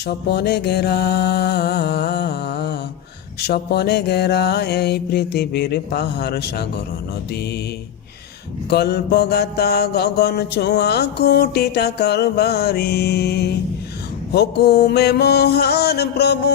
স্বপনে গেরা এই পৃথিবীর পাহাড় সাগর নদী, কল্পগাতা গগন ছোঁয়া কোটি টাকার বাড়ি, হুকুমে মহান প্রভু,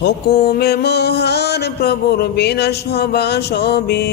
হুকুমে মহান প্রভুর বিনাশ হবা সবই।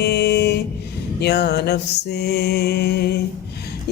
ইয়া নফসি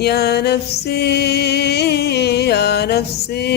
ইয়া নফসি ইয়া নফসি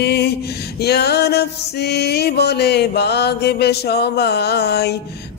ইয়া নফসি বলে বাগবে সবাই,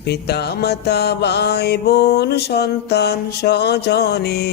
পিতা মাতা ভাই বোন সন্তান স্বজনে।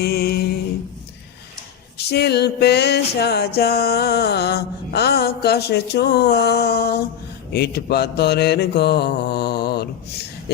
শিল্পে সাজা আকাশ ছোঁয়া ইট পাথরের ঘর,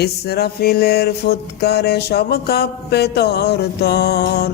ইসরাফিলের ফুৎকারে সব কাঁপে তর তর।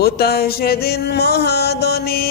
কোথায় সেদিন মহাদনী,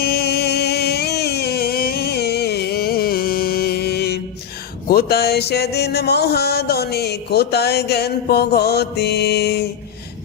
কোথায় সেদিন মহাদনী, কোথায় জ্ঞান প্রগতি।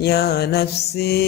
ইয়া নফসি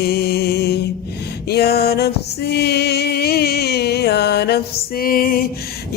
ইয়া নফসি ইয়া নফসি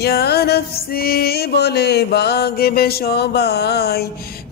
ইয়া নফসি বলে বাগবে সবাই,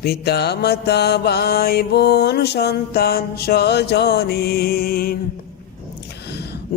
পিতা মাতা ভাই বোন সন্তান স্বজনী।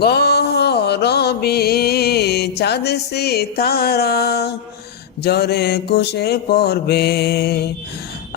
গহরবি চাঁদ সিতারা জ্বরে কুশে পড়বে,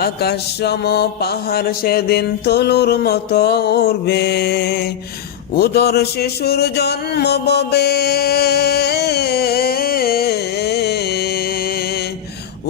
আকাশ সম পাহাড় সেদিন তুলুর মতো উড়বে। উদর শিশুর জন্ম ববে,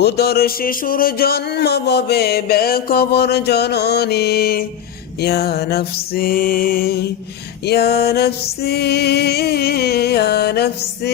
উদর শিশুর জন্ম ববে বেখবর জননী। ইয়া নফসি ইয়া নফসি ইয়া নফসি।